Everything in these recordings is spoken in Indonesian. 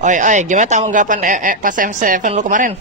Oi, oi, gimana tanggapan pas M7 lu kemarin?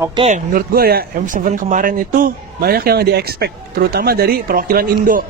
Oke, menurut gue ya M7 kemarin itu banyak yang di-expect, terutama dari perwakilan Indo.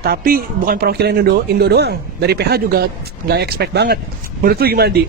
Tapi bukan perwakilan Indo doang, dari PH juga nggak expect banget. Menurut lu gimana, Di?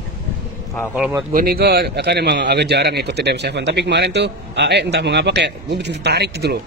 Kalau menurut gue nih, gue kan emang agak jarang ikutin M7. Tapi kemarin tuh AE entah mengapa kayak gue bikin tertarik gitu loh.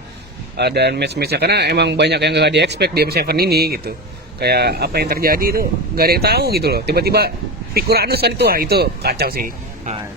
Dan match-matchnya karena emang banyak yang gak di-expect di M7 ini gitu. Kayak apa yang terjadi itu gak ada yang tahu gitu loh. Tiba-tiba Tikuranus kan itu, itu kacau sih. Nah,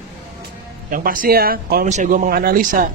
yang pasti ya, kalau misalnya gue menganalisa,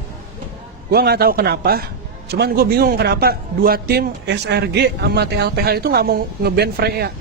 gue nggak tahu kenapa, cuman gue bingung kenapa dua tim SRG sama TLPH itu nggak mau ngeband Freya.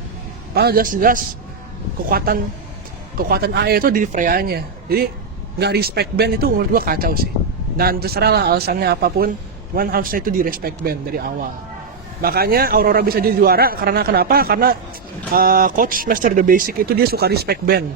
Padahal jelas-jelas kekuatan AE itu di Freya-nya. Jadi nggak respect band itu menurut gue kacau sih. Dan terserah lah alasannya apapun, cuman harusnya itu di respect band dari awal. Makanya Aurora bisa jadi juara karena kenapa? Karena coach Master the Basic itu dia suka respect band.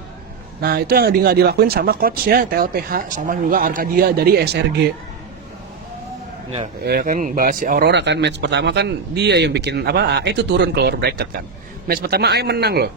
Nah itu yang nggak dilakuin sama coachnya TLPH sama juga Arcadia dari SRG. Ya kan bahas si Aurora kan match pertama kan dia yang bikin apa AE itu turun ke lower bracket kan. Match pertama AE menang loh.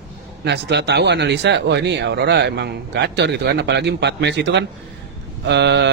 Nah setelah tahu analisa, wah ini Aurora emang gacor gitu kan. Apalagi 4 match itu kan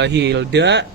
Hilda,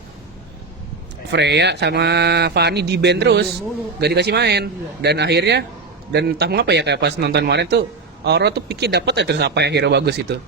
Freya sama Fanny di band terus, gak dikasih main. Dan akhirnya entah mengapa ya kayak pas nonton kemarin tuh Aurora tuh pikir dapat ya terus apa ya hero bagus itu.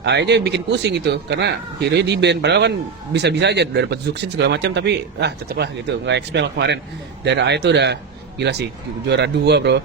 Akhirnya bikin pusing gitu karena hero di band padahal kan bisa-bisa aja udah dapat Zuxin segala macam tapi tetep lah gitu nggak expel kemarin. Dan AE tuh udah gila sih juara 2 bro.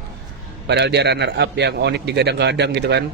Padahal dia runner up yang Onyx digadang-gadang gitu kan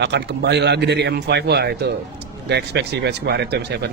akan kembali lagi dari M5. Wah itu gak expect sih match kemarin tuh M7.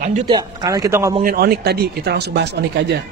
Lanjut ya, karena kita ngomongin Onyx tadi, kita langsung bahas Onyx aja.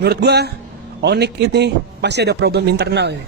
Menurut gua Onyx ini pasti ada problem internal ini.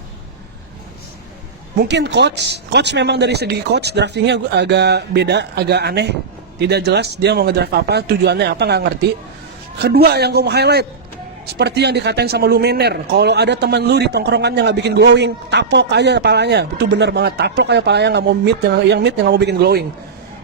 Mungkin coach memang dari segi coach draftingnya agak beda, agak aneh, tidak jelas dia mau ngedraft apa, tujuannya apa nggak ngerti. Kedua yang gue mau highlight, seperti yang dikatain sama Luminaire, kalau ada teman lu di tongkrongan yang nggak bikin glowing, taplok aja kepalanya. Itu bener banget, taplok aja kepalanya, nggak mau mid, yang mid yang nggak mau bikin glowing.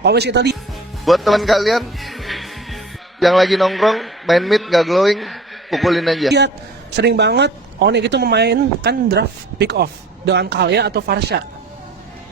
Kalau misalnya kita buat teman kalian yang lagi nongkrong main mid gak glowing, pukulin aja. lihat sering banget Onyx itu memainkan draft pick off dengan Kalia atau Farsha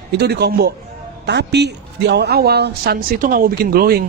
itu di combo, tapi di awal-awal Sans itu nggak mau bikin glowing,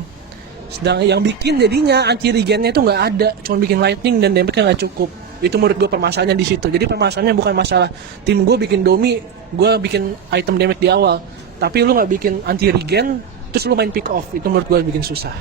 sedang yang bikin jadinya anti regennya itu nggak ada, cuma bikin lightning dan damage-nya nggak cukup. Itu menurut gue permasalahannya di situ. Jadi permasalahannya bukan masalah tim gue bikin domi, gue bikin item damage di awal, tapi lu nggak bikin anti regen terus lu main pick off, itu menurut gue bikin susah.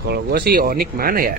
Kalau gue sih Onyx mana ya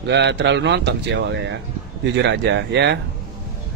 gak terlalu nonton sih awalnya ya, jujur aja ya,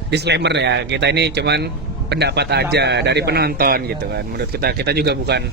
disclaimer ya, kita ini cuman pendapat aja dari penonton gitu kan. Menurut kita juga bukan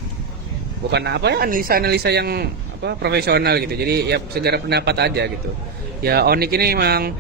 apa ya analisa yang apa profesional gitu, jadi ya segera pendapat aja gitu ya. Onyx ini emang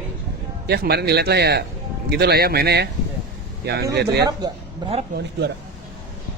ya kemarin dilihat lah ya gitulah ya mainnya ya, yang dilihat berharap gak Onyx juara?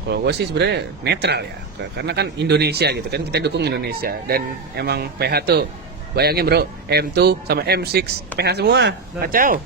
kalau gue sih sebenarnya netral ya, karena kan Indonesia gitu kan, kita dukung Indonesia. Dan emang PH tuh bayangin bro, M2 sama M6 PH semua, kacau.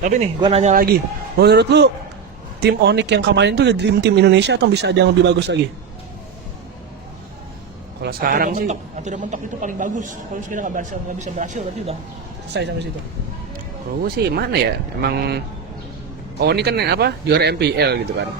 Tapi nih, gue nanya lagi, menurut lu tim Onyx yang kemarin itu udah dream team Indonesia atau bisa ada yang lebih bagus lagi? Kalau sekarang sih, udah mentok itu paling bagus. Kalau kita nggak bisa berhasil, berarti udah selesai sampai situ. kalau gue sih mana ya, emang Onyx kan apa juara MPL gitu kan.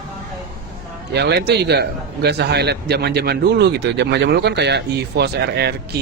Yang lain tuh juga nggak se-highlight zaman dulu gitu. Zaman dulu kan kayak EVOS, RRQ,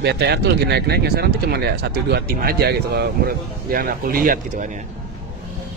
BTR tuh lagi naik-naiknya. Sekarang tuh cuma ya 1-2 tim aja gitu kalau menurut yang aku lihat gitu kan ya.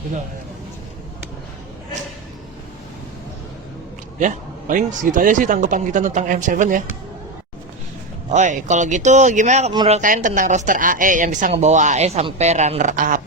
Benar. Ya, paling segitu aja sih tanggapan kita tentang M7 ya. Oi, kalau gitu gimana menurut kalian tentang roster AE yang bisa ngebawa AE sampai runner up?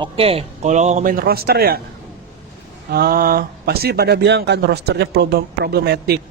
Oke, kalau ngomongin roster ya, pasti pada bilang kan rosternya problematik.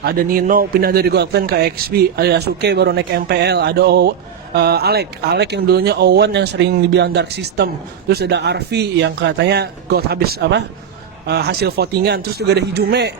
Ada Nino pindah dari Goldland ke XP, ada Yasuke baru naik MPL, ada Alec yang dulunya O1 yang sering dibilang dark system, terus ada Arvi yang katanya gold habis hasil votingan, terus juga ada Hijume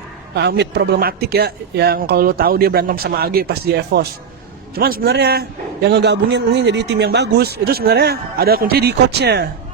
mid problematik ya, yang kalau lo tahu dia berantem sama AG pas di EVOS. Cuman sebenarnya yang ngegabungin ini jadi tim yang bagus itu sebenarnya ada kunci di coachnya.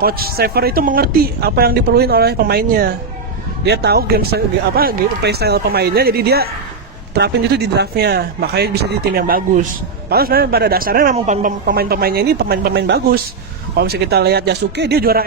Coach Saver itu mengerti apa yang diperluin oleh pemainnya. Dia tahu playstyle pemainnya, jadi dia terapin itu di draftnya, makanya bisa di tim yang bagus. Padahal sebenarnya pada dasarnya memang pemain-pemainnya ini pemain-pemain bagus. Kalau misalnya kita lihat Yasuke, dia juara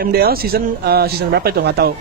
MDL season berapa itu nggak tahu.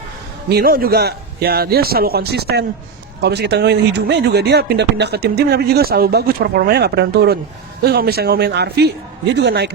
Nino juga ya dia selalu konsisten. Kalau misalnya kita ngomongin Hijume juga dia pindah-pindah ke tim-tim tapi juga selalu bagus, performanya nggak pernah turun. Terus kalau misalnya ngomongin Arvi, dia juga naik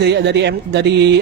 dari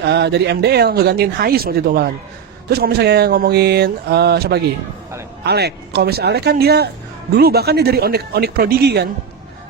MDL ngegantiin Hais waktu itu malah. Terus kalau misalnya ngomongin siapa lagi? Alek. Kalau misalnya Alek kan dia dulu bahkan dia dari Onyx Prodigy kan.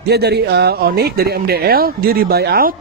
Dia dari Onyx, dari MDL, dia di buyout,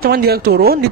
cuman dia turun,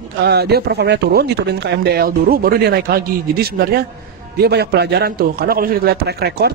dia performanya turun, diturunin ke MDL dulu, baru dia naik lagi. Jadi sebenarnya dia banyak pelajaran tuh. Karena kalau misalnya kita lihat track record,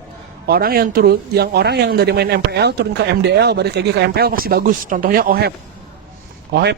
orang yang dari main MPL turun ke MDL, balik lagi ke MPL pasti bagus. Contohnya Oheb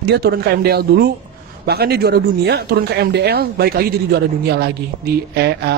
dia turun ke MDL dulu, bahkan dia juara dunia, turun ke MDL, balik lagi jadi juara dunia lagi di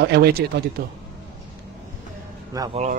EWC waktu itu. Nah kalau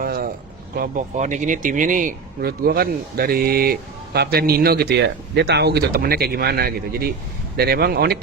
kelompok Onyx ini timnya nih menurut gua kan dari Kapten Nino gitu ya, dia tahu gitu temennya kayak gimana gitu. Jadi dan emang Onyx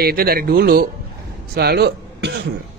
itu dari dulu selalu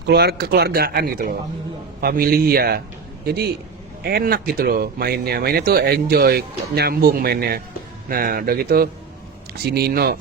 kekeluargaan gitu loh, familia. Jadi enak gitu loh mainnya tuh enjoy, nyambung mainnya. Nah udah gitu si Nino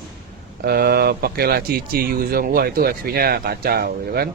pakailah Cici, Yuzong, wah itu XP-nya kacau gitu kan.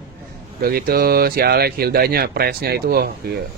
Udah gitu si Alex, Hildanya, pressnya itu wah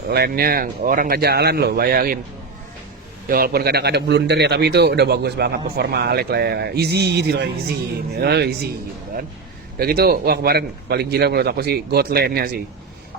lane-nya orang nggak jalan loh, bayangin. Ya walaupun kadang-kadang blunder ya, tapi itu udah bagus banget performa Alex lah ya. Easy gitu kan. Udah gitu wah kemarin paling gila menurut aku sih God lane-nya sih.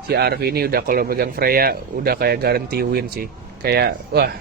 Si Arvi ini udah kalau megang Freya udah kayak guarantee win sih. Kayak wah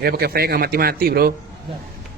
dia pakai Freya nggak mati-mati bro,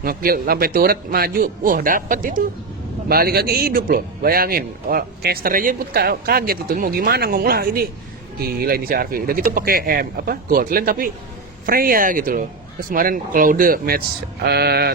ngekill sampai turret maju, wah dapat itu, balik lagi hidup loh, bayangin. Caster aja pun kaget itu, mau gimana ngomong lah ini gila ini si Arvi. Udah gitu pakai gold lane tapi Freya gitu loh. Terus kemarin Claude match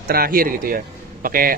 terakhir gitu ya, pakai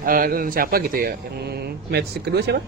siapa gitu ya, yang match kedua siapa?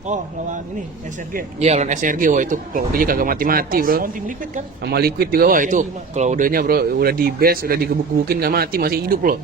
Oh, lawan ini SRG. Iya, lawan SRG. Wah, itu Claude-nya kagak mati-mati, Bro. On tim Liquid kan? Sama Liquid juga, wah itu Claude-nya, Bro, udah di base, udah digebuk-gebukin enggak mati, masih hidup loh.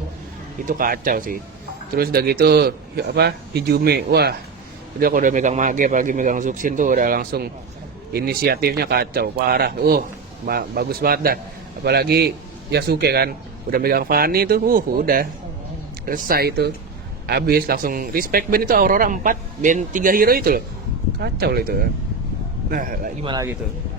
Itu kacau sih. Terus udah gitu Hijume. Wah, udah kalau udah megang mage apalagi megang Zuxin tuh udah langsung inisiatifnya kacau, parah. Bagus banget dah. Apalagi Yasuke kan, udah megang Fanny tuh, udah selesai itu. Habis langsung respect band itu Aurora 4, band 3 hero itu loh. Kacau loh itu. Nah, gimana lagi tuh?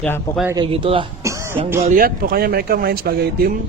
Ya, pokoknya kayak gitulah. Yang gua lihat pokoknya mereka main sebagai tim.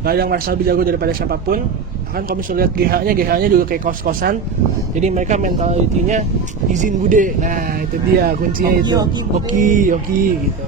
Gak ada yang merasa lebih jago daripada siapapun. Kan kalau misalnya lihat GH-nya juga kayak kos-kosan. Jadi mereka mentalitinya izin bude. Nah, itu dia kuncinya itu. Oke gitu.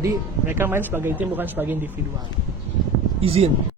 Jadi mereka main sebagai tim bukan sebagai individual. Izin.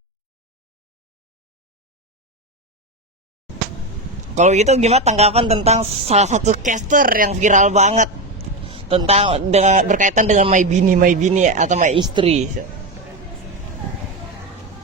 Kalau gitu gimana tanggapan tentang salah satu caster yang viral banget berkaitan dengan My Bini atau My Istri?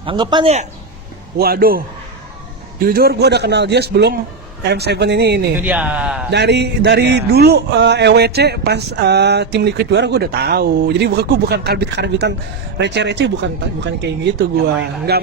Anggapannya, waduh, jujur gue udah kenal dia sebelum M7 ini. Itu dia. Dari dulu EWC pas tim Liquid juara gue udah tahu. Jadi bukan karbitan receh bukan kayak gitu gue. Nggak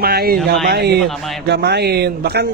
main. Bahkan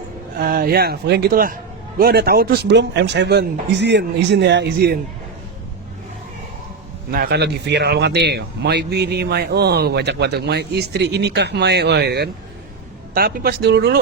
ya pokoknya gitulah. Gue udah tahu terus belum M7 izin. Nah kan lagi viral banget nih, My Bini, banyak banget My Istri, inikah My, kan. Tapi pas dulu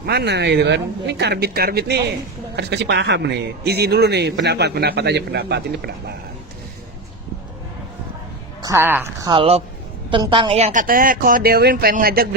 mana gitu kan, ini karbit nih harus kasih paham nih, izin dulu nih, pendapat ini pendapat. Kalau tentang yang katanya Dewin pengen ngajak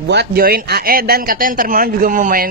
buat join AE dan katanya ntar malam juga mau main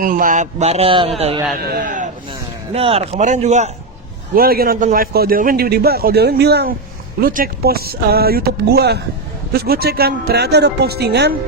bareng tuh ya. Benar, kemarin juga gue lagi nonton live Dewin, tiba-tiba Dewin bilang, lu cek post YouTube gue. Terus gue cek kan, ternyata ada postingan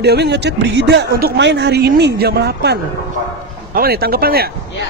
Dewin ngechat Brigida untuk main hari ini jam 8. Apa nih tanggapannya? Iya.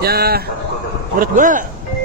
Ya, menurut gue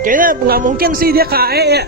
kayaknya nggak mungkin sih dia ke AE ya.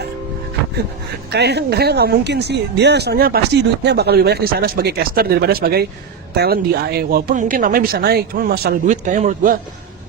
Kayaknya nggak mungkin sih. Dia soalnya pasti duitnya bakal lebih banyak di sana sebagai caster daripada sebagai talent di AE. Walaupun mungkin namanya bisa naik, cuman masalah duit kayaknya menurut gue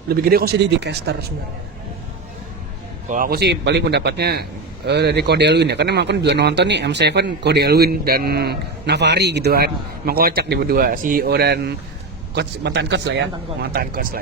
lebih gede kok sih di caster sebenarnya. Kalau aku sih paling pendapatnya dari Delwin ya, karena emang kan juga nonton nih M7, Delwin dan Navari gitu kan, emang kocak dia berdua, CEO dan mantan coach lah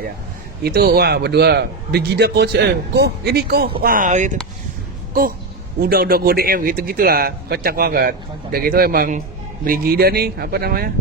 ya, itu wah berdua Brigida coach, wah gitu, udah go DM gitu lah, kocak banget. Udah gitu emang Brigida nih apa namanya,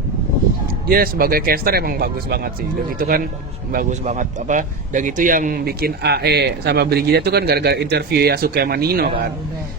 dia sebagai caster emang bagus banget sih. Dan itu kan bagus banget apa. Dan itu yang bikin AE sama Brigida itu kan gara-gara interview Yasuke sama Nino kan.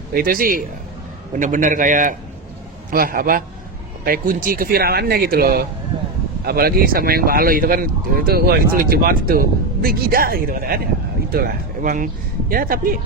Itu sih bener-bener kayak wah apa kayak kunci keviralannya gitu loh. Apalagi sama yang Balo itu kan itu wah itu lucu banget itu Brigida gitu kan ya, itulah emang ya tapi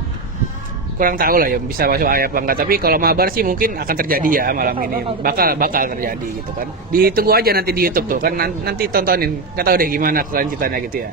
kurang tahu lah ya bisa masuk AE apa enggak, tapi kalau mabar sih mungkin akan terjadi ya malam ini bakal terjadi gitu kan, ditunggu aja nanti di YouTube tuh kan nanti tontonin, nggak tahu deh gimana kelanjutannya gitu ya.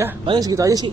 Ya paling segitu aja sih.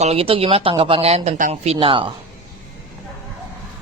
Kalau gitu gimana tanggapan kalian tentang final?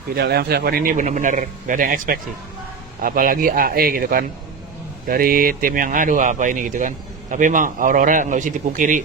Final M7 ini bener-bener gak ada yang expect sih, apalagi AE gitu kan, dari tim yang aduh apa ini gitu kan, tapi emang Aurora nggak bisa dipungkiri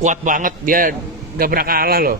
kuat banget, dia gak pernah kalah loh.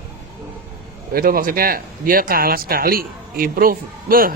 Itu maksudnya dia kalah sekali improve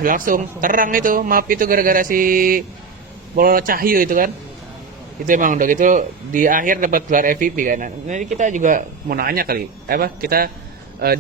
langsung terang itu map itu gara-gara si Bolo Cahyo itu kan, itu emang udah gitu di akhir dapat gelar MVP kan. Nanti kita juga mau nanya kali apa kita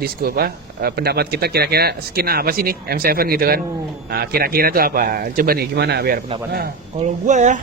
disku apa pendapat kita kira-kira skin apa sih nih M7 gitu kan. Nah kira-kira tuh apa, coba nih gimana biar pendapatnya. Nah, kalau gue ya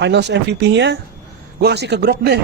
finals MVP-nya gue kasih ke Grok deh.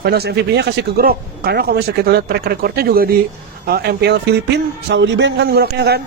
Finals MVP-nya kasih ke Grok karena kalau misalnya kita lihat track record-nya juga di MPL Filipina selalu di-ban kan Groknya kan,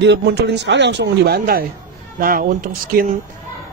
dimunculin sekali langsung dibantai. Nah untuk skin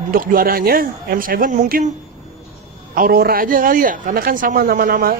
untuk juaranya M7 mungkin Aurora aja kali ya, karena kan sama nama-nama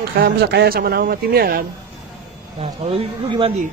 kayak sama nama timnya kan. Nah kalau lu gimana Di?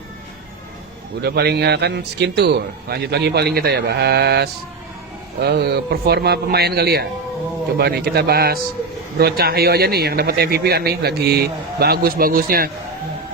Udah paling kan skin tuh, lanjut lagi paling kita ya bahas performa pemain kali ya. Coba nih kita bahas Bro Cahyo aja nih yang dapat MVP kan nih, lagi bagus-bagusnya.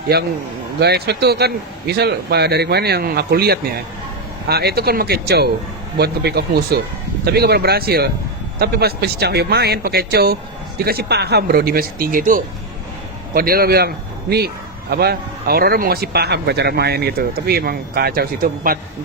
Yang gak expect tuh kan misal dari kemarin yang aku lihat nih ya, AE itu kan pakai Chow buat ke pick off musuh, tapi gak pernah berhasil. Tapi pas si Cahyo main pakai Chow dikasih paham bro di match ketiga itu, kok dia lo bilang nih apa Aurora mau ngasih paham ke cara main gitu, tapi emang kacau sih itu 4-0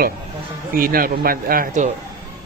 loh final itu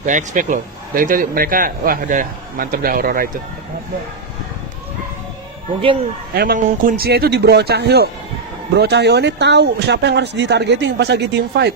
gak expect loh. Dan itu mereka wah udah mantep dah Aurora itu. Mungkin emang kuncinya itu di Bro Cahyo. Bro Cahyo ini tahu siapa yang harus ditargeting pas lagi team fight.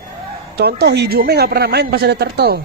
Contoh Hijume nggak pernah main pas ada turtle.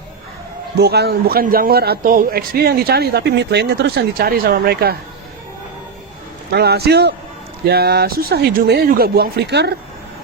Bukan jungler atau XP yang dicari, tapi mid lane-nya terus yang dicari sama mereka. Alhasil ya susah, Hijume-nya juga buang flicker.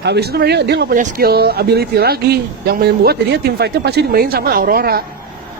Habis itu dia nggak punya skill ability lagi yang membuat jadinya team fight-nya pasti dimainin sama Aurora.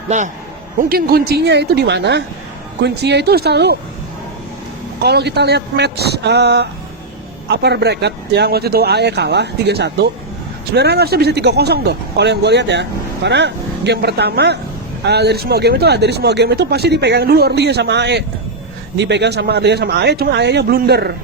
Nah, mungkin kuncinya itu di mana? Kuncinya itu selalu kalau kita lihat match upper bracket yang waktu itu AE kalah 3-1, sebenarnya harusnya bisa 3-0 tuh kalau yang gue lihat ya. Karena game pertama dari semua game itu pasti dipegang dulu early-nya sama AE. Dipegang sama AE, cuma AE-nya blunder.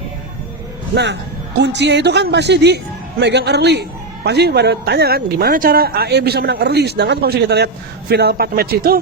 Nah, kuncinya itu kan pasti di megang early. Pasti pada tanya kan, gimana cara AE bisa menang early? Sedangkan kalau kita lihat final 4 match itu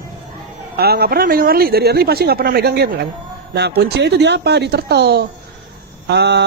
nggak pernah megang early. Dari early pasti nggak pernah megang game kan. Nah, kuncinya itu di apa? Di turtle.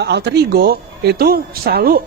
Alter Ego itu selalu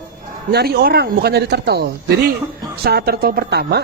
nyari orang, bukan nyari turtle. Jadi saat turtle pertama,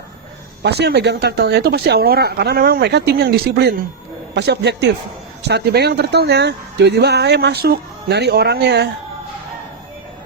pasti yang megang turtle-nya itu pasti Aurora, karena memang mereka tim yang disiplin, pasti objektif. Saat dipegang turtle-nya, tiba-tiba AE masuk nyari orangnya,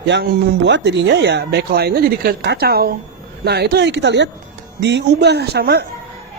yang membuat jadinya ya backline-nya jadi kacau. Nah itu yang kita lihat diubah sama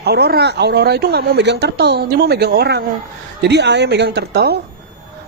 Aurora. Aurora itu nggak mau megang turtle, dia mau megang orang. Jadi AE megang turtle,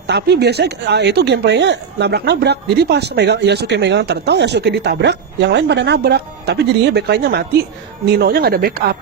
tapi biasanya AE itu gameplaynya nabrak-nabrak. Jadi pas Yasuke megang turtle, Yasuke ditabrak, yang lain pada nabrak. Tapi jadinya backline-nya mati, Nino-nya nggak ada backup.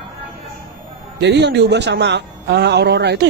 Jadi yang diubah sama Aurora itu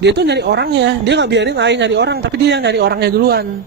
dia tuh nyari orangnya. Dia nggak biarin AE nyari orang, tapi dia yang nyari orangnya duluan.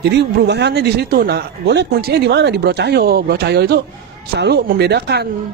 Jadi perubahannya di situ. Nah, gue lihat kuncinya di mana? Di Bro Cahyo. Bro Cahyo itu selalu membedakan.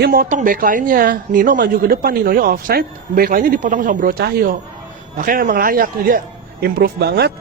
Dia motong backline-nya. Nino maju ke depan, Nino-nya offside, backline-nya dipotong sama Bro Cahyo. Makanya memang layak, dia improve banget.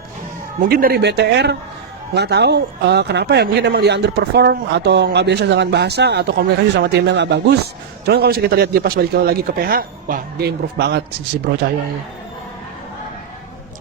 Mungkin dari BTR nggak tahu kenapa ya, mungkin emang dia underperform atau nggak biasa dengan bahasa atau komunikasi sama timnya nggak bagus. Cuman kalau misalnya kita lihat dia pas balik lagi ke PH, wah dia improve banget si Bro Cahyo ini.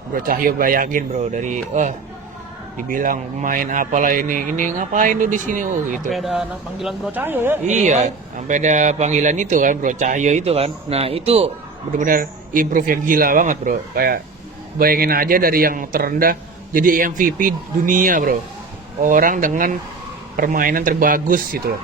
Bro Cahyo bayangin bro dari dibilang main apalah ini ngapain lu di sini gitu. Sampai ada panggilan Bro Cahyo ya. Iya, sampai ada panggilan itu kan Bro Cahyo itu kan. Nah, itu benar-benar improve yang gila banget, Bro. Kayak bayangin aja dari yang terendah jadi MVP dunia, Bro. Orang dengan permainan terbagus gitu loh.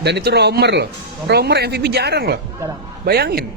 Dan itu roamer loh. Roamer MVP jarang loh. Jarang. Bayangin.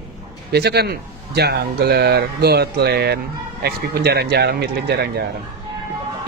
Biasa kan jungler, gold lane, XP pun jarang-jarang, mid lane jarang-jarang.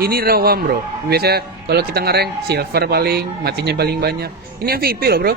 Ini roam bro. Biasa kalau kita ngerank silver paling, matinya paling banyak. Ini MVP loh bro.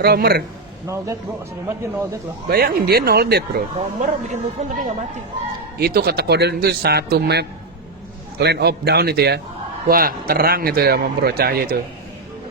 Roamer. No death bro, sering banget dia no death loh. Bayangin dia 0 death bro. Romer bikin movement tapi nggak mati. Itu kata Kodel itu satu map land of down itu ya. Wah, terang itu ya sama Bro Cahyo itu.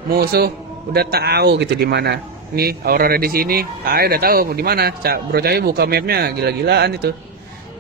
Musuh udah tahu gitu di mana. Nih, Aurora di sini, udah tahu di mana. Bro Cahyo buka mapnya gila-gilaan itu.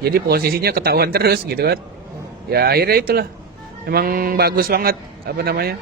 Jadi posisinya ketahuan terus gitu kan. Ya akhirnya itulah. Emang bagus banget apa namanya?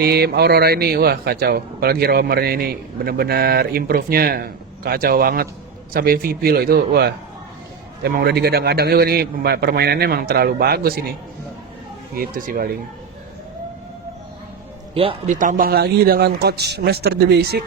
Tim Aurora ini wah kacau. Apalagi roamernya ini benar-benar improve-nya kacau banget sampai MVP loh itu. Wah. Emang udah digadang-gadang juga nih permainannya emang terlalu bagus ini. Gitu sih paling. Ya, ditambah lagi dengan coach Master the Basic.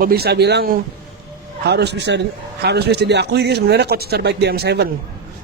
Gue bisa bilang harus bisa diakui dia sebenarnya coach terbaik di M7.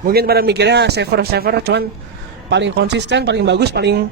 Mungkin pada mikirnya saver cuman paling konsisten, paling bagus, paling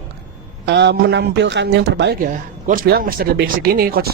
menampilkan yang terbaik ya. Gue harus bilang Master the Basic ini coach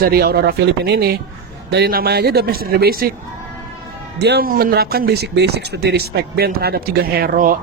dari Aurora Filipina ini. Dari namanya aja udah Master the Basic. Dia menerapkan basic seperti respect band terhadap 3 hero.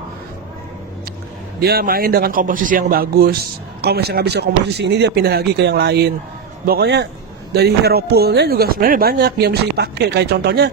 Dia main dengan komposisi yang bagus. Kalau misalnya nggak bisa komposisi ini dia pindah lagi ke yang lain. Pokoknya dari hero poolnya juga sebenarnya banyak yang bisa dipakai. Kayak contohnya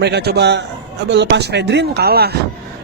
mereka coba lepas Fedrin kalah.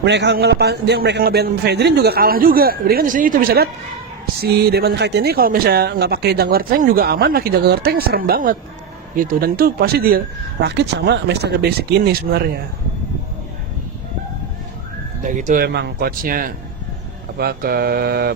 Mereka nge-ban Fedrin juga kalah juga. Jadi kan di sini kita bisa lihat si Demon Knight ini kalau misalnya nggak pakai jungler tank juga aman, pakai jungler tank serem banget. Gitu, dan itu pasti dirakit sama Master the Basic ini sebenarnya. Udah gitu emang coachnya apa ke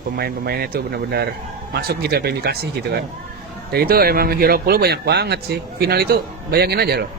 pemain-pemainnya itu benar-benar masuk gitu apa yang dikasih gitu kan. Dan itu emang hero pool banyak banget sih. Final itu bayangin aja loh.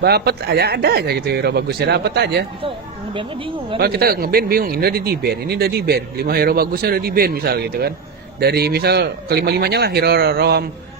Dapet aja ada aja gitu hero bagusnya dapet aja. Kita nge-ban-nya bingung kan. Kalau kita nge-ban bingung, ini udah di-ban, ini udah di-ban. 5 hero bagusnya udah di-ban misal gitu kan. Dari misal kelima-limanya lah hero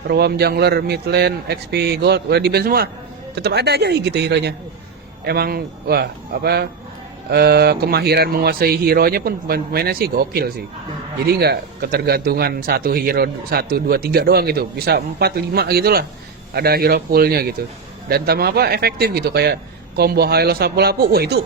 roam jungler, mid lane, XP, gold udah di-ban semua. Tetap ada aja gitu hero-nya. Emang wah, apa kemahiran menguasai hero-nya pun pemainnya sih gokil sih. Jadi nggak ketergantungan satu hero 1 2 3 doang gitu. Bisa 4 5 gitulah. Ada hero pool-nya gitu. Dan tambah apa efektif gitu kayak combo Hilo Sapu-Lapu. Wah, itu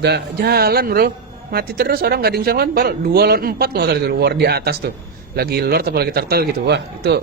nggak jalan, Bro. Mati terus orang nggak ada yang bisa lawan. 2 lawan 4 nggak salah itu war di atas tuh. Lagi lord apalagi turtle gitu. Wah, itu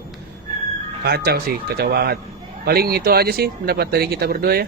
kacau sih, kacau banget. Paling itu aja sih pendapat dari kita berdua ya.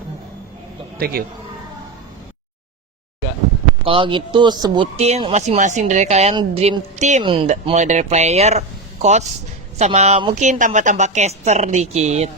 Thank you. Kalau gitu sebutin masing-masing dari kalian dream team, mulai dari player, coach, sama mungkin tambah-tambah caster dikit.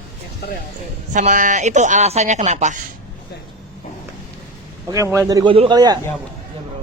Sama itu alasannya kenapa? Oke, mulai dari gua dulu kali ya. Iya, Bro.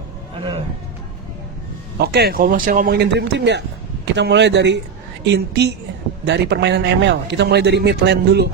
Oke, kalau masih ngomongin dream team ya, kita mulai dari inti dari permainan ML. Kita mulai dari mid lane dulu.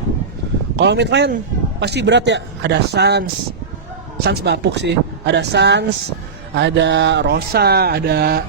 Kalau mid lane pasti berat ya. Ada Sans bapuk sih. Ada Sans, ada Rosa, ada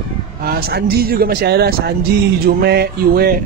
Sanji juga masih ada. Sanji, Hijume, Yue.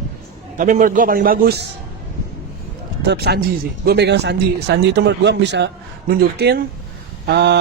Tapi menurut gua paling bagus tetap Sanji sih. Gue megang Sanji. Sanji itu menurut gue bisa nunjukin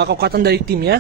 kekuatan dari timnya.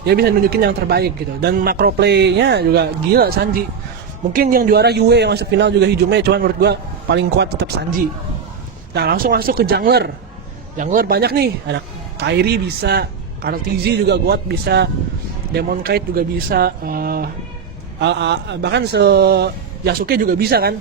Dia bisa nunjukin yang terbaik gitu. Dan macro play-nya juga gila Sanji. Mungkin yang juara Yue yang masuk final juga Hijume, cuman menurut gue paling kuat tetap Sanji. Nah, langsung masuk ke jungler. Jungler banyak nih. Ada Kairi bisa, Karl TZ juga kuat bisa, Demon Knight juga bisa, bahkan Yasuke juga bisa kan.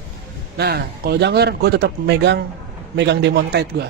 Nah, kalau jungler gue tetap megang Demon Knight gue.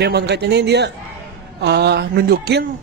Demon Knight ini dia nunjukin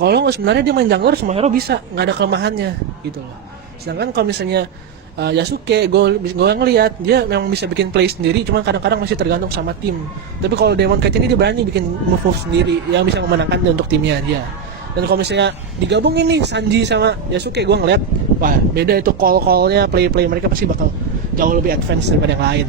kalau sebenarnya dia main jungler semua hero bisa, nggak ada kelemahannya gitu loh. Sedangkan kalau misalnya Yasuke, gue ngeliat dia memang bisa bikin play sendiri, cuman kadang-kadang masih tergantung sama tim. Tapi kalau Demon Knight ini dia berani bikin move sendiri yang bisa memenangkan untuk timnya dia. Dan kalau misalnya digabungin nih Sanji sama Yasuke, gue ngeliat wah beda itu call-callnya, play mereka pasti bakal jauh lebih advance daripada yang lain.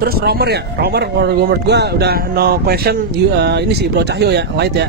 Terus Roamer menurut gue udah no question. Ini sih Bro Cahyo ya, light ya.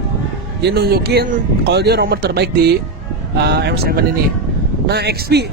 Dia nunjukin kalau dia Roamer terbaik di M7 ini. Nah XP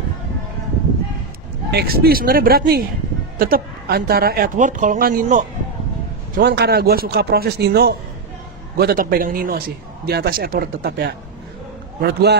sebenarnya berat nih. Tetap antara Edward kalau nggak Nino. Cuman karena gue suka proses Nino, gue tetap pegang Nino sih. Di atas Edward tetap ya. Menurut gue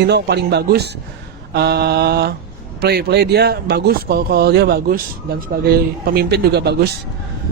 Nino paling bagus. play dia bagus, call dia bagus, dan sebagai pemimpin juga bagus.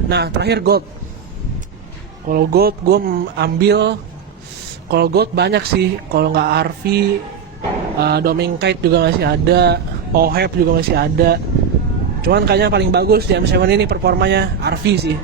Nah terakhir GOAT. Kalau GOAT gue ambil, kalau GOAT banyak sih. Kalau nggak Harvey, Domingkite juga masih ada, Oheb juga masih ada. Cuman kayaknya paling bagus di M7 ini performanya Harvey sih.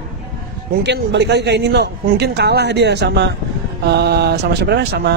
Mungkin balik lagi kayak Nino, mungkin kalah dia sama siapa namanya, sama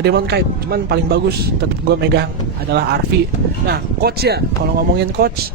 Demon Kite. Cuman paling bagus tetap gue megang adalah Harvey. Nah coach ya, kalau ngomongin coach,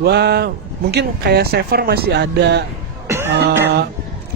gue mungkin kayak Sever masih ada,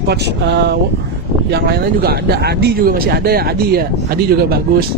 coach yang lainnya juga ada. Adi juga masih ada ya, Adi juga bagus.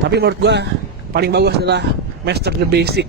Tapi menurut gue paling bagus adalah Master the Basic,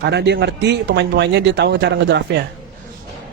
karena dia ngerti pemain-pemainnya, dia tahu cara ngedraftnya.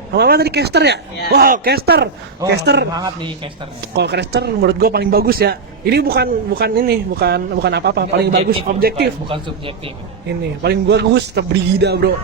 Apa tadi Caster ya? Ya. Wow, Caster. Caster. Semangat nih caster. Kalau Caster menurut gue paling bagus ya. Ini bukan apa-apa, paling bagus objektif. Bukan subjektif. Ini paling bagus tetap Brigida, bro.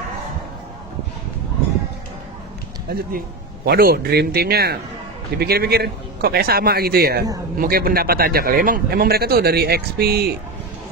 Lanjut nih. Waduh, dream teamnya dipikir-pikir kok kayak sama gitu ya. Mungkin pendapat aja kali. Emang mereka tuh dari XP,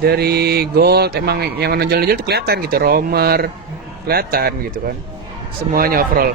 dari Gold, emang yang menonjol-nonjol tuh kelihatan gitu. Romer kelihatan gitu kan. Semuanya overall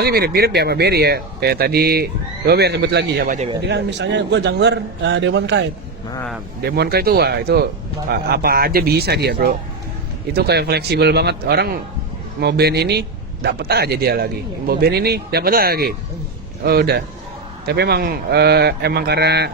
sih mirip-mirip ya sama Berry ya. Kayak tadi, coba biar sebut lagi siapa aja biar. Jadi kan misalnya gue jungler Demon Kite. Nah, Demon Kai itu wah itu apa aja bisa dia, bro. Itu kayak fleksibel banget. Orang mau band ini dapat aja dia lagi. Mau band ini dapat lagi. Oh, udah. Tapi emang karena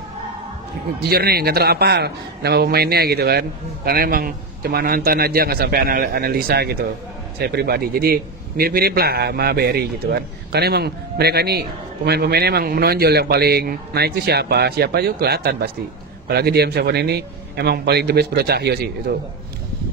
jujur nih nggak terlalu apa nama pemainnya gitu kan. Karena emang cuma nonton aja, nggak sampai analisa gitu. Saya pribadi. Jadi mirip-mirip lah sama Berry gitu kan. Karena emang mereka ini pemainnya emang menonjol, yang paling naik itu siapa juga kelihatan pasti. Apalagi di M7 ini emang paling the best Bro Cahyo sih itu.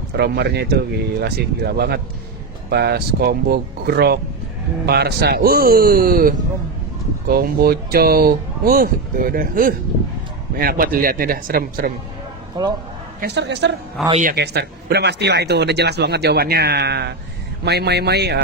Romernya itu gila banget. Pas combo Grok, Parsa, combo Chow, itu udah, enak banget dilihatnya dah, serem. Kalau Caster. Oh iya Caster, udah pastilah itu, udah jelas banget jawabannya. Mai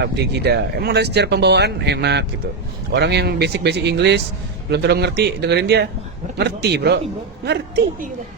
Brigida. Emang dari secara pembawaan enak gitu. Orang yang basic English belum terlalu ngerti, dengerin dia ngerti bro. Ngerti.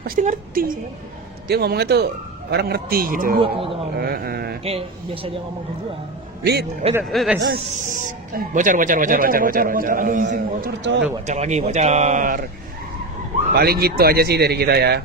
Pasti ngerti. Dia ngomongnya tuh orang ngerti gitu. Lembut gitu ngomong. Kayak biasa dia ngomong ke gua. Bocor. Aduh izin bocor, Cok. Aduh, bocor. Paling gitu aja sih dari kita ya.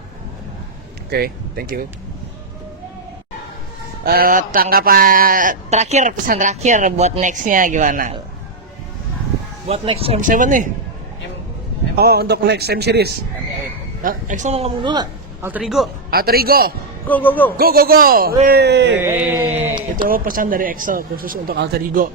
Oke, thank you. Tanggapan terakhir, pesan terakhir buat nextnya gimana? Buat next M7 nih. Oh, untuk next M series. Exo mau ngomong dulu nggak? Alter Ego. Go. Wey. Itu pesan dari Excel khusus untuk Alter Ego.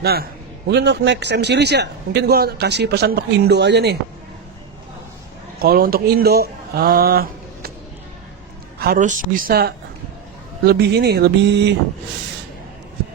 Nah, mungkin untuk next M series ya, mungkin gue kasih pesan untuk Indo aja nih. Kalau untuk Indo harus bisa lebih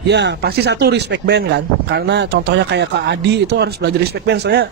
ya pasti satu respect band kan, karena contohnya kayak Kak Adi itu harus belajar respect band. Soalnya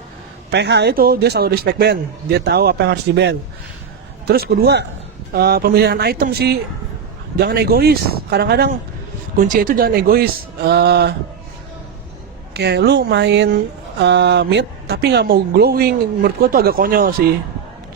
PH itu dia selalu respect band, dia tahu apa yang harus di band. Terus kedua, pemilihan item sih jangan egois. Kadang-kadang kunci itu jangan egois. Kayak lu main mid tapi nggak mau glowing, menurut gua tuh agak konyol sih.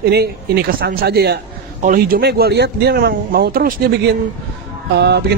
Ini kesan saja ya. Kalau Hijome gue lihat dia memang mau terus dia bikin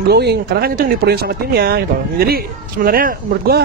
glowing, karena kan itu yang diperluin sama timnya gitu. Jadi sebenarnya menurut gue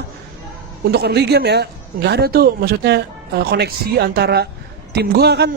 untuk early game ya nggak ada tuh, maksudnya koneksi antara tim gue kan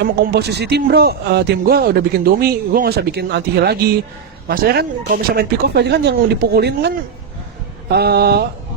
emang komposisi tim bro. Tim gue udah bikin domi, gue nggak usah bikin anti heal lagi. Maksudnya kan kalau misalnya main pick off aja kan yang dipukulin kan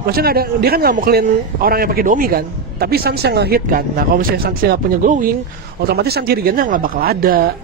maksudnya nggak ada, dia kan nggak mau clean orang yang pakai domi kan, tapi Sans yang nge-hit kan. Nah kalau misalnya Sans nggak punya glowing, otomatis anti regennya nggak bakal ada.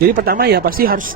Jadi pertama ya pasti harus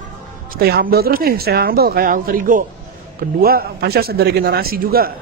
stay humble terus nih, stay humble kayak Alter Ego. Kedua pasti harus ada regenerasi juga.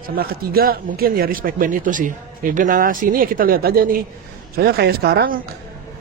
Sama ketiga mungkin ya respect band itu sih. Regenerasi ini ya kita lihat aja nih. Soalnya kayak sekarang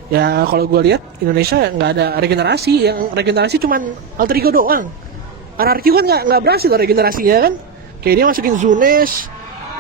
ya kalau gue lihat Indonesia nggak ada regenerasi, yang regenerasi cuman Alter Ego doang. RRQ kan nggak berhasil regenerasinya kan. Kayak dia masukin Zunes,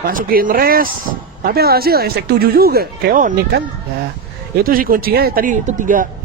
masukin Res, tapi hasil Insect 7 juga kayak Onyx kan. Ya itu sih kuncinya tadi, itu 3.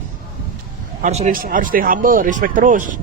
Harus stay humble, respect terus,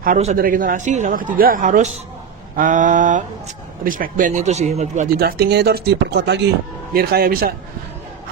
harus ada regenerasi, sama ketiga harus respect band itu sih. Menurut gua di draftingnya itu harus diperkuat lagi biar kayak bisa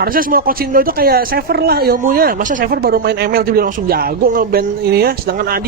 harusnya semua coach Indo itu kayak Sever lah ilmunya. Masa Sever baru main ML tiba langsung jago nge-ban ini ya, sedangkan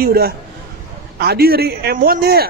Adi dari M1 dia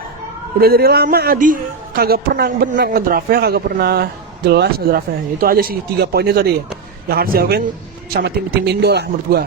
udah dari lama. Adi kagak pernah benar ngedraftnya, kagak pernah jelas ngedraftnya. Itu aja sih 3 poin itu tadi yang harus dilakuin sama tim Indo lah menurut gua.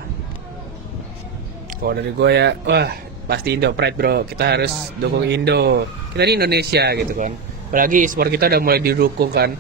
Kalau dari gue ya, wah pasti Indo Pride bro. Kita harus dukung Indo. Kita di Indonesia gitu kan. Apalagi sport kita udah mulai didukung kan.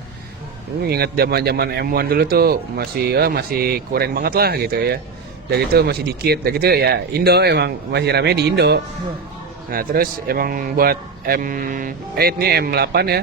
Ingat zaman M1 dulu tuh masih kurang banget lah gitu ya. Dan itu masih dikit. Dan gitu ya Indo emang masih rame di Indo. Nah terus emang buat M8 nih M8 ya.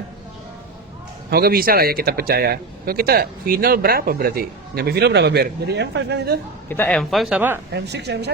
Semoga bisa lah ya kita percaya. Kalau kita final berapa berarti? Nyampe final berapa Ber? Jadi M5 kan itu, Kita M5 sama M6, M7 M6,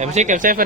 M7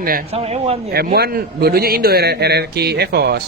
ya. sama M1 ya. M1 dua-duanya Indo RRQ EVOS.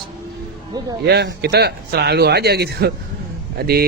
Ya kita selalu aja gitu di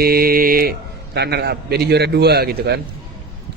runner up, jadi juara 2 gitu kan.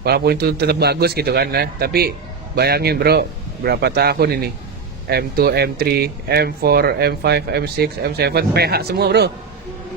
Walaupun itu tetap bagus gitu kan ya. Tapi bayangin bro, berapa tahun ini? M2, M3, M4, M5, M6, M7, PH semua bro.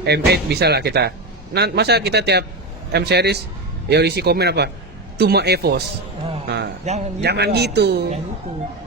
M8 bisa lah kita. Nah, masa kita tiap M series ya isi komen apa? Tuma EVOS. Nah, jangan gitu.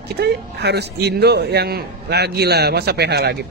Kita harus Indo yang lagi lah, masa PH lagi.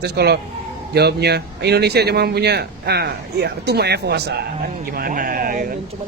Terus kalau jawabnya Indonesia cuma punya iya Tuma EVOS kan gimana gitu.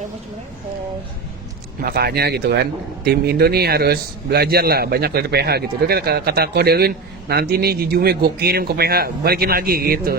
Makanya gitu kan, tim Indo nih harus belajar lah banyak dari PH gitu. Itu kata Kodelwin, nanti nih Jijume gue kirim ke PH, balikin lagi gitu.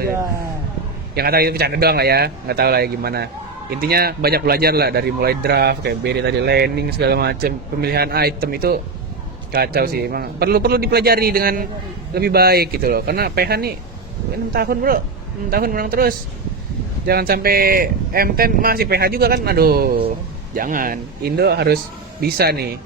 Yang kata itu bercanda doang lah ya, nggak tahu lah ya gimana. Intinya banyak belajar lah dari mulai draft kayak beri tadi landing segala macam, pemilihan item itu kacau sih. Emang perlu dipelajari dengan lebih baik gitu loh. Karena PH nih 6 tahun bro, 6 tahun menang terus. Jangan sampai M10 masih PH juga kan, aduh. Jangan, Indo harus bisa nih.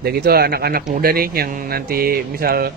Dan gitu anak-anak muda nih yang nanti misal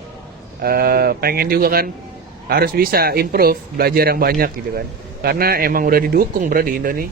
pengen juga kan, harus bisa improve, belajar yang banyak gitu kan. Karena emang udah didukung bro di Indo nih.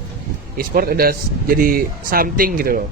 E-sport udah jadi something gitu loh.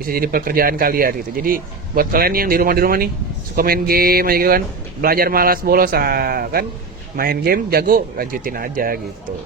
Bisa jadi pekerjaan kalian gitu. Jadi buat kalian yang di rumah nih suka main game aja gitu kan, belajar malas bolos kan, main game jago lanjutin aja gitu.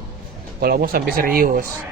Kalau mau sampai serius.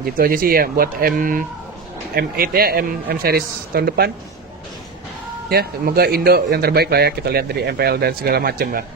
Gitu aja sih ya buat M8 ya, M series tahun depan. Ya, semoga Indo yang terbaik lah ya, kita lihat dari MPL dan segala macam lah.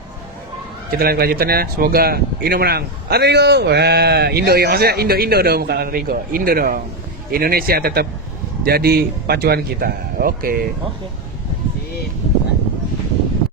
Kita lihat kelanjutannya, semoga Indo menang. Atletico. Wah, Indo ya, maksudnya Indo dong, bukan Atletico. Indo dong. Indonesia tetap jadi pacuan kita. Oke.